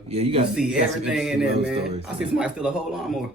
you got to see everything in there, man. Stories, I see somebody steal a whole lawnmower.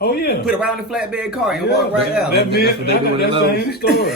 Oh yeah, put it around the flatbed car and walk right out. That same story.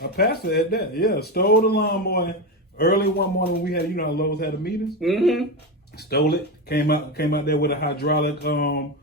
A pastor at that, yeah, stole the lawnmower early one morning when we had, Lowe's had the meetings. Mm-hmm. Stole it. Came out there with a hydraulic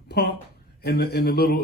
pump and the little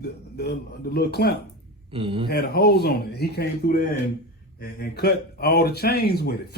the little clamp. Mm-hmm. Had a hose on it. He came through there and cut all the chains with it.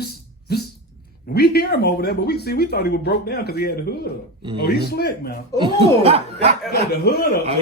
We hear him over there, but we thought he was broke down because he had the hood up. Mm-hmm. Oh, he's slick now. Oh, the hood up. So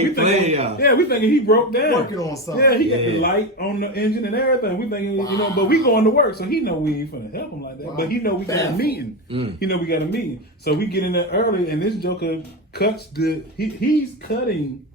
we thinking he broke down. Working on something. Yeah, he got the light on the engine and everything. We thinking, but we going to work, so he know we ain't finna help him like that. Wow. But he know we got a meeting. He know we got a meeting. So we get in there early, and this joker cuts he's cutting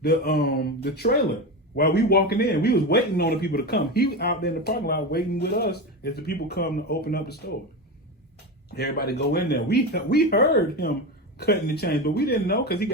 the trailer. While we walking in, we was waiting on the people to come. He out there in the parking lot waiting with us as the people come to open up the store. Everybody go in there. We heard him cutting the chain, but we didn't know because he's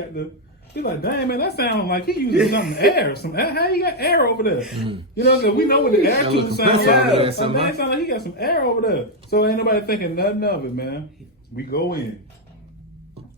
like, dang man, that sounds like he using some air. How you got air over there? Mm. So we know what the air tube sounds like. Sound like he got some air over there. So ain't nobody thinking nothing of it, man. We go in.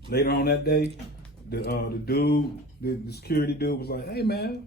Later on that day, the security dude was like, hey man,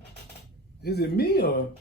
is it me or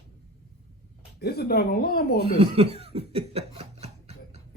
is the doggone lawnmower missing?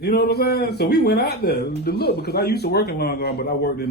You know what I'm saying? So we went out there to look because I used to work in lawn garden, but I worked in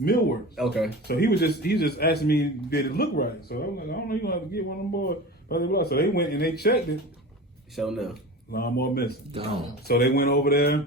millwork. Okay. So he just asking me, did it look right? So I was like, I don't know, you gonna have to get one of them boys. Blah, blah, blah. So they went and they checked it. Sure enough. Lawnmower missing. Gone. So they went over there.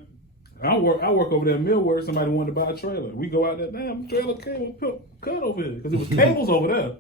I work over there in millwork. Somebody wanted to buy a trailer. We go out there, damn, trailer cable cut over here because it was cables over there.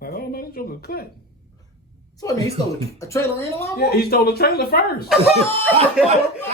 Like, oh man, this joker's cut. So I mean, he stole a trailer and a lawnmower? Yeah, he stole the trailer first.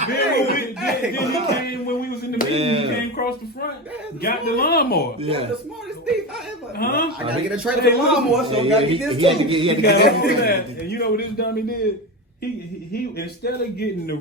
then he came when we was in the meeting. He came across the front, got the lawnmower. That's the smartest thief I ever. Huh? I gotta get a trailer for the lawnmower, so I gotta get this too. He had to get that. And you know what this dummy did? He instead of getting the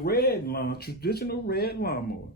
traditional red lawnmower,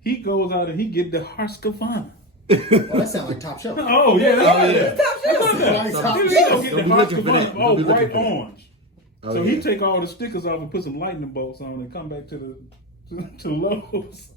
he goes out and he get the Husqvarna. Oh, that sounds like Top Shelf. Oh yeah, Top Shelf. He gonna get the Husqvarna. Oh, Don't be looking bright for that. orange. Oh, So yeah. he take all the stickers off and put some lightning bolts on and come back to Lowe's.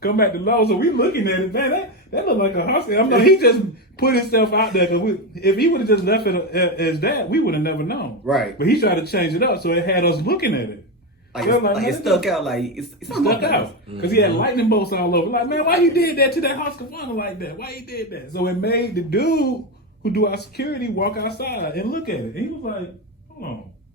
Come back to Lowe's. So we looking at it, man. That look like a Husky. I'm like, he just put himself out there because if he would have just left it as that, we would have never known. Right. But he tried to change it up, so it had us looking at it. Like, We're like man, it stuck out. Like it's stuck out because he had lightning bolts all over. Like, man, why you did that to that Husqvarna like that? Why you did that? So it made the dude who do our security walk outside and look at it. And he was like, hold on.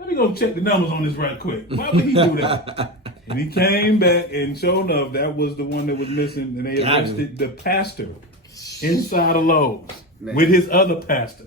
Let me go check the numbers on this right quick. Why would he do that? And he came back, and sure enough, that was the one that was missing. And they arrested the pastor inside of Lowe's with his other pastor.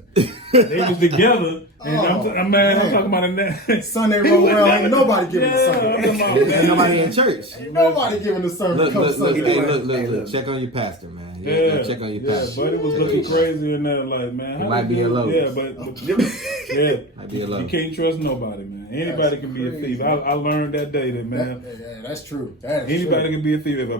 They was together, and I'm talking about a Sunday roll around, ain't nobody giving the sermon. Ain't nobody in church. Ain't nobody giving the sermon. Look. Check on your pastor, man. Yeah, check on your pastor. But it was looking crazy in there, like, man. It might be a Lowe's. Yeah, but Might be a Lowe's. you can't trust nobody, man. Anybody can be a thief. I learned that day that, man. Yeah, that's true. That is Anybody true. can be a thief. If a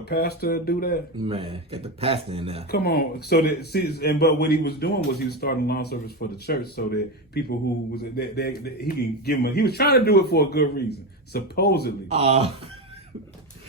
pastor do that, Man, got the pastor in there. come on. So that but what he was doing was he was starting lawn service for the church, so that people who was he can give him. He was trying to do it for a good reason, supposedly.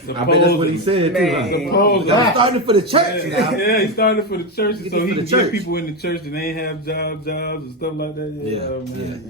I bet that's what he said too. Huh? Supposedly. I'm starting for the church now. Yeah, he started for the church, so he can church. get people in the church that ain't have jobs and stuff like that. Man. Yeah.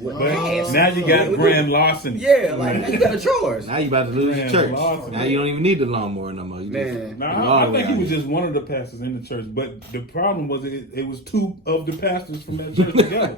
But now you got grand larceny. Yeah, like now you got the chores. Now you about to lose your church. Lost. Now you don't even need the lawnmower no more. You Man. I think he was just one of the pastors in the church, but the problem was it was two of the pastors from that church together.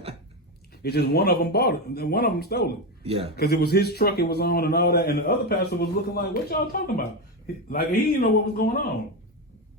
It's just one of them bought it, and then one of them stole it. Yeah. Because it was his truck it was on and all that, and the other pastor was looking like, what y'all talking about? Like, he didn't know what was going on.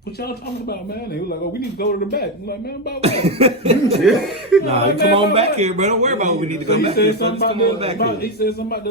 What y'all talking about, man? They was like, oh, we need to go to the back. I'm like, man, about what? Nah, come on back here, bro. Don't worry about what we need to go back here. He said something about the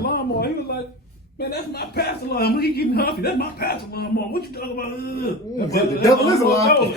lawnmower. He was like, man, that's my pastor lawnmower. He getting huffy. That's my pastor lawnmower. What you talking about? The devil is a lie.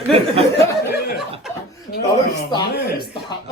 Stop. He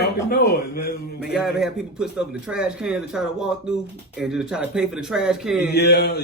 talking noise, man. Man, y'all ever have people put stuff in the trash can to try to walk through and just try to pay for the trash can? Yeah,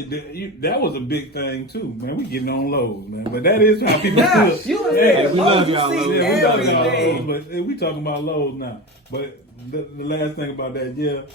that was a big thing too, man. We getting on lows, man. But that is how people feel. we love y'all, Lowe's. Yeah, we love y'all, Lowe's. But we talking about lows now. But the last thing about that,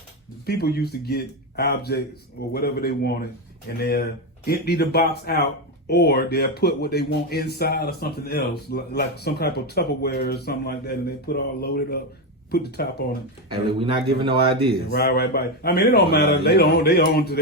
people used to get objects or whatever they wanted, and they'll empty the box out, or they'll put what they want inside or something else, like some type of Tupperware or something like that, and they put all loaded up, put the top on it. Hey, look, we not giving no ideas. Right by. I mean, it don't matter. They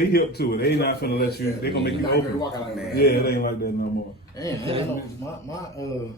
hip to it. They ain't not finna let you. They gonna make you open. Yeah, it ain't like that no more. Man, I know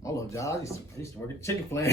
my little job, I used to work at the chicken plant. I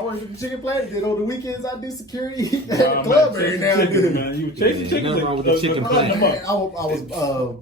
worked at the chicken plant. Then on the weekends, I do security at the club every now and then. Man, you were chasing chickens. Nothing wrong with the chicken plant. I was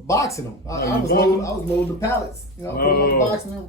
boxing them. I was loading the pallets. Put them on the box and then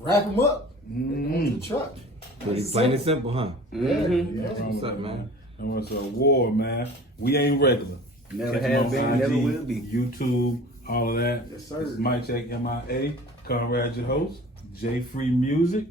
wrap them up. On the truck. Pretty plain and simple, huh? What's up, man? And what's a war, man? We ain't regular. Never have been, never will be. YouTube, all of that. Yes, sir. This is MicCheckM.I.A. Kunrad, your host. J Free Music.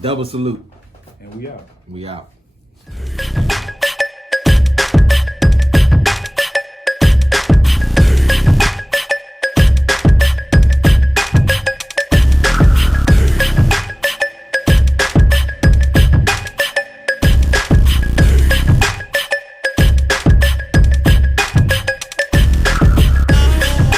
Double salute. And we out. We out.